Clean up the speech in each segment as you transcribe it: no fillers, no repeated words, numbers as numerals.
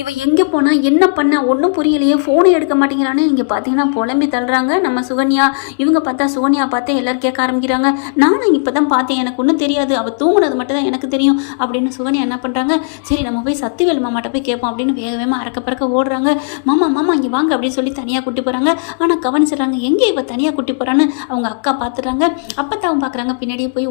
இவ எங்கே போனா என்ன பண்ண ஒன்றும் புரியலையே, ஃபோனை எடுக்க மாட்டேங்கிறான்னு இங்கே பார்த்தீங்கன்னா புலம்பி தள்ளுறாங்க நம்ம சுகன்யா. இவங்க பார்த்தா சுகன்யா பார்த்தே எல்லோரும் கேட்க ஆரம்பிக்கிறாங்க. நானும் இப்போ தான் பார்த்தேன், எனக்கு ஒன்றும் தெரியாது, அவள் தூங்குனது மட்டும் தான் எனக்கு தெரியும் அப்படின்னு சுகன்யா என்ன பண்ணுறாங்க, சரி நம்ம போய் சக்திவேல் மாமாட்ட போய் கேட்போம் அப்படின்னு வேக வேகமாக அறக்க பறக்க ஓடுறாங்க. மாமா மாமா இங்கே வாங்க அப்படின்னு சொல்லி தனியாக கூட்டி போகிறாங்க. ஆனால் கவனிச்சிடறாங்க, எங்கே இவ தனியாக கூட்டி போகிறான்னு அவங்க அக்கா பார்த்துடுறாங்க. அப்பத்தாவும் பார்க்குறாங்க, பின்னாடியே போய்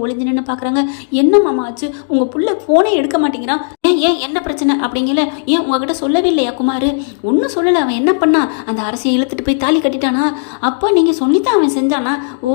ஒளிஞ்சு நின்று பார்க்குறாங்க. என்ன மாமா ஆச்சு, உங்கள் புள்ள ஃபோனே எடுக்க மாட்டேங்கிறான், ஏன் என்ன பிரச்சனை அப்படிங்கல, ஏன் உங்ககிட்ட சொல்லவே இல்லையா குமார்? ஒன்றும் சொல்லலை, அவன் என்ன பண்ணா, அந்த அரசியை இழுத்துட்டு போய் தாலி கட்டிட்டானா? அப்போ நீங்கள் சொல்லித்தான் அவன் செஞ்சானா? ஓ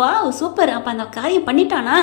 வா சூப்பர், அப்போ அந்த காரியம் பண்ணிட்டானா?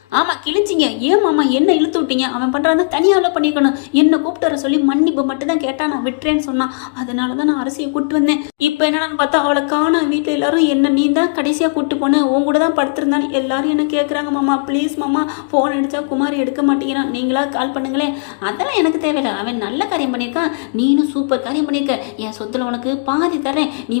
ஆமாம் கிழிச்சிங்க, ஏன் மாமா என்ன இழுத்து விட்டீங்க, அவன் பண்ணுறாங்க தனியாக பண்ணிக்கணும், என்னை கூப்பிட்டு வர சொல்லி மன்னிப்பு மட்டும் தான் கேட்டான், நான் விட்டுறேன்னு சொன்னான், அதனால தான் நான் அரசியை கூப்பிட்டு வந்தேன். இப்போ என்னன்னு பார்த்தா அவளை காண, வீட்டில் எல்லாரும் என்ன நீ தான் கடைசியாக கூப்பிட்டு போனேன், உன் கூட தான் படுத்திருந்தான்னு எல்லாரும் என்ன கேட்குறாங்க. மாமா ப்ளீஸ் மாமா, ஃபோன் அடித்தா குமார் எடுக்க மாட்டேங்கிறான், நீங்களா கால் பண்ணுங்களேன். அதெல்லாம் எனக்கு தேவையில்லை, அவன் நல்ல காரியம் பண்ணியிருக்கான், நீனும் சூப்பர் காரியம் பண்ணியிருக்க, என் சொத்துல உனக்கு பாதி தரேன், நீ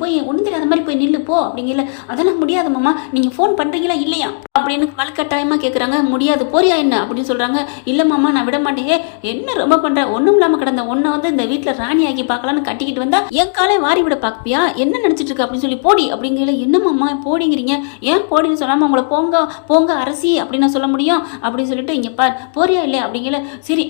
போய் ஒன்றும் தெரியாத மாதிரி போய் நில்லு போ அப்படிங்கல. அதெல்லாம் முடியாது மாமா, நீங்கள் ஃபோன் பண்ணுறீங்களா இல்லையா அப்படின்னு வலுக்கட்டாயமாக கேட்குறாங்க. முடியாது போறியா என்ன அப்படின்னு சொல்கிறாங்க. இல்லை மாமா நான் விட மாட்டேங்க, என்ன ரொம்ப பண்ணுற, ஒன்றும் இல்லாமல் கிடந்த ஒன்றை வந்து இந்த வீட்டில் ராணி ஆக்கி பார்க்கலான்னு கட்டிக்கிட்டு வந்தா என் காலை வாரி விட பார்ப்பியா, என்ன நினச்சிட்டு இருக்க அப்படின்னு சொல்லி போடி அப்படிங்கிற. என்ன மாமா போடிங்கிறீங்க, ஏன் போடின்னு சொல்லாமல் உங்களை போங்க போங்க அரசி அப்படின்னு நான் சொல்ல முடியும் அப்படின்னு சொல்லிட்டு, இங்கே பார் போறியா இல்லையா அப்படிங்கிற. சரி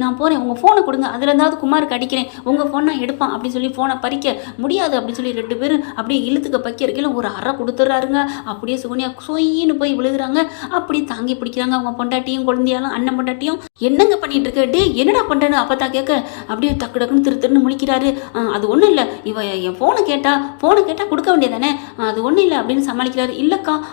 நான் போகிறேன், உங்கள் ஃபோனை கொடுங்க, அதில் இருந்தாவது குமாருக்கு அடிக்கிறேன், உங்கள் ஃபோன் நான் எடுப்பான் அப்படின்னு சொல்லி ஃபோனை பறிக்க முடியாது அப்படின்னு சொல்லி 2 பேரும் அப்படியே இழுத்துக்க பக்கிறதுல ஒரு அறை கொடுத்துட்றாருங்க. அப்படியே சுகன்யா சொயின்னு போய் விழுகிறாங்க. அப்படி தாங்கி பிடிக்கிறாங்க அவங்க பொண்டாட்டியும் குழந்தையாலும் அண்ணன் பொண்டாட்டியும். என்னங்க பண்ணிட்டு இருக்க, டே என்னடா பண்ணுறேன்னு அப்போ தான் கேட்க அப்படியே டக்கு டக்குன்னு திருன்னு முழிக்கிறாரு. அது ஒன்றும் இல்லை, இவ என் ஃபோனை கேட்டால் கொடுக்க வேண்டியதானே, அது ஒன்றும் இல்லை அப்படின்னு சமாளிக்கிறாரு. இல்லைக்கா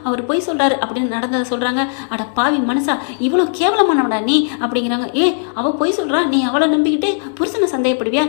அவர் போய் சொல்கிறாரு அப்படின்னு நடந்ததை சொல்கிறாங்க. அட பாவி மனசா, இவ்வளோ கேவலமானவடா நீ அப்படிங்கிறாங்க. அவள் போய் சொல்கிறா, நீ அவளை நம்பிக்கிட்டு புருஷனை சந்தேகப்படுவியா,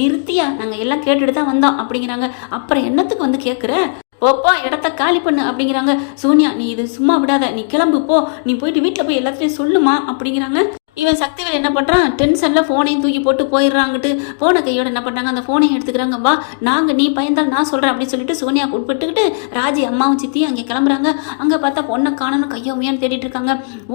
நிறுத்தியா, நாங்கள் எல்லாம் கேட்டுட்டு தான் வந்தோம் அப்படிங்கிறாங்க. அப்புறம் என்னத்துக்கு வந்து கேட்குற, போப்பா இடத்த காலி பண்ணு அப்படிங்கிறாங்க. சோனியா நீ இது சும்மா விடாத, நீ கிளம்பு போ, நீ போயிட்டு வீட்டில் போய் எல்லாத்தையும் சொல்லுமா அப்படிங்கிறாங்க. இவன் சக்திவேல் என்ன பண்ணுறான், டென்ஷனில் ஃபோனையும் தூக்கி போட்டு போயிடுறாங்கட்டு ஃபோனை கையோடு என்ன பண்ணுறாங்க, அந்த ஃபோனையும் எடுத்துக்கிறாங்க. வா நாங்கள் நீ பயந்தால் நான் சொல்கிறேன் அப்படின்னு சொல்லிட்டு சோனியா உட்பட்டுக்கிட்டு ராஜி அம்மாவும் சித்தியும் அங்கே கிளம்புறாங்க. அங்கே பார்த்தா பொண்ணை காணணும் கையோமையான்னு தேடிட்டு இருக்காங்க.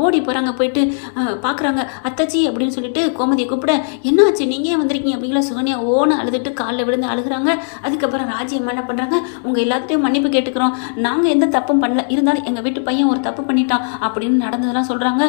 ஓடி போகிறாங்க, போயிட்டு பார்க்குறாங்க. அத்தாச்சி அப்படின்னு சொல்லிட்டு கோமதியை கூப்பிட, என்னாச்சு நீங்கள் ஏன் வந்திருக்கீங்க அப்படிங்கிற. சோனியா ஓன்னு அழுதுட்டு காலில் விழுந்து அழுகுறாங்க. அதுக்கப்புறம் ராஜி அம்மா என்ன பண்ணுறாங்க, உங்கள் எல்லாத்தையும் மன்னிப்பு கேட்டுக்கிறோம், நாங்கள் எந்த தப்பும் பண்ணல, இருந்தாலும் எங்கள் வீட்டு பையன் ஒரு தப்பு பண்ணிட்டான் அப்படின்னு நடந்ததெல்லாம் சொல்கிறாங்க.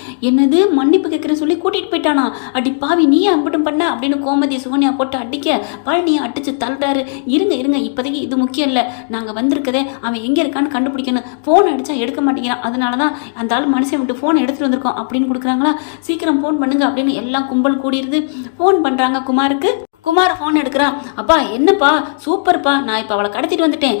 என்னது மன்னிப்பு கேட்குறேன் சொல்லி கூட்டிட்டு போயிட்டானா, அடி பாவி நீ அம்பிட்டும் பண்ண அப்படின்னு கோமதி சுகன்யா போட்டு அடிக்க பழனியை அடிச்சு தள்ளுறாரு. இருங்க இப்போதைக்கு இது முக்கியம் இல்லை, நாங்கள் வந்திருக்கதே அவன் எங்கே இருக்கான்னு கண்டுபிடிக்கணும், ஃபோன் அடித்தா எடுக்க மாட்டேங்கிறான், அதனால தான் அந்த ஆள் மனுஷன் விட்டு ஃபோன் எடுத்துகிட்டு வந்திருக்கோம் அப்படின்னு கொடுக்குறாங்களா. சீக்கிரம் ஃபோன் பண்ணுங்க அப்படின்னு எல்லாம் கும்பல் கூடிடுது. ஃபோன் பண்ணுறாங்க குமாருக்கு. குமார் ஃபோன் எடுக்கிறான். அப்பா என்னப்பா சூப்பர்ப்பா, நான் இப்போ அவளை கடத்திட்டு வந்துட்டேன்,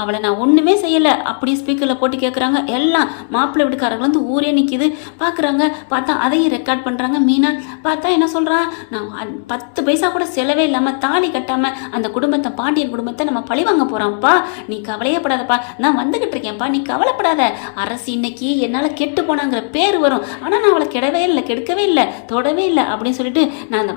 அவளை நான் ஒன்றுமே செய்யலை அப்படி ஸ்பீக்கரில் போட்டு கேட்குறாங்க. எல்லாம் மாப்பிள்ளை வீட்டுக்காரங்க வந்து ஊரே நிற்கிது பார்க்குறாங்க. பார்த்தா அதையும் ரெக்கார்ட் பண்ணுறாங்க. மீனா பார்த்தா என்ன சொல்கிறான், நான் 10 பைசா கூட செலவே இல்லாமல் தாலி கட்டாமல் அந்த குடும்பத்தை பாண்டியன் குடும்பத்தை நம்ம பழி வாங்க போகிறோம்ப்பா, நீ கவலையப்படாதப்பா, நான் வந்துக்கிட்டு இருக்கேன்ப்பா, நீ கவலைப்படாத, அரசு இன்னைக்கு என்னால் கெட்டு போனாங்கிற பேர் வரும், ஆனால் நான் அவளை கெடுக்கவே இல்லை தொடவே இல்லை அப்படின்னு சொல்லிட்டு நான் அந்த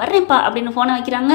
வர்றேன்ப்பா அப்படின்னு ஃபோனை வைக்கிறாங்க.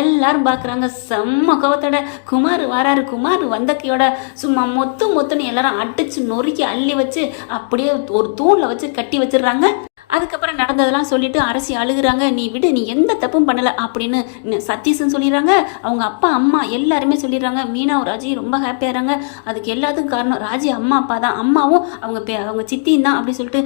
எல்லாரும் பார்க்குறாங்க. செம்ம கோவத்தோட குமார் வராரு. குமார் வந்த கையோட சும்மா மொத்துன்னு எல்லாரும் அடிச்சு நொறுக்கி அள்ளி வச்சு அப்படியே ஒரு தூணில் வச்சு கட்டி வச்சிடுறாங்க. அதுக்கப்புறம் நடந்ததெல்லாம் சொல்லிட்டு அரசி அழுகுறாங்க. நீ விடு, நீ எந்த தப்பும் பண்ணலை அப்படின்னு சதீஷன் சொல்லிடுறாங்க. அவங்க அப்பா அம்மா எல்லாருமே சொல்லிடுறாங்க. மீனாவும் ராஜி ரொம்ப ஹாப்பியாகிறாங்க. அதுக்கு எல்லாத்துக்கும் காரணம் ராஜி அம்மா அப்பா தான், அம்மாவும் அவங்க சித்தியும் தான் அப்படி சொல்லிட்டு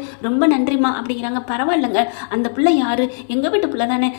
ரொம்ப நன்றிம்மா அப்படிங்கிறாங்க. பரவாயில்லைங்க, அந்த பிள்ளை யாரு, எங்கள் வீட்டு பிள்ளை தானே,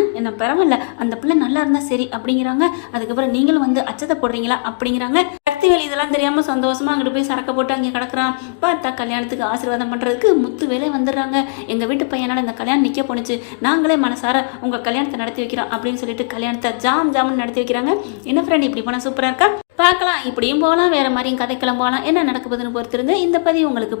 என்ன பரவாயில்ல, அந்த பிள்ளை நல்லா இருந்தால் சரி அப்படிங்கிறாங்க. அதுக்கப்புறம் நீங்களும் வந்து அச்சத்தை போடுறீங்களா அப்படிங்கிறாங்க. சக்திவேல் இதெல்லாம் தெரியாமல் சந்தோஷமாக அங்கிட்டு போய் சரக்கை போட்டு அங்கே கிடக்குறான். பார்த்தா கல்யாணத்துக்கு ஆசீர்வாதம் பண்ணுறதுக்கு முத்துவேலே வந்துடுறாங்க. எங்கள் வீட்டு பையனால் இந்த கல்யாணம் நிற்க போணுச்சு, நாங்களே மனசார உங்கள் கல்யாணத்தை நடத்தி வைக்கிறோம் அப்படின்னு சொல்லிட்டு கல்யாணத்தை ஜாமுன்னு நடத்தி வைக்கிறாங்க. என்ன ஃப்ரெண்ட் இப்படி போனால் சூப்பராக இருக்கா, பார்க்கலாம், இப்படியும் போகலாம், வேறு மாதிரியும் கதைக்கெல்லாம் போகலாம், என்ன நடக்குதுன்னு பொறுத்திருந்து. இந்த பதிவு உங்களுக்கு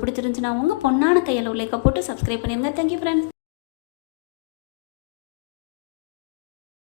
பிடிச்சிருந்துச்சுன்னா உங்கள் பொண்ணான கையில் உள்ள போட்டு சப்ஸ்கிரைப் பண்ணிடுங்க. Thank you friends.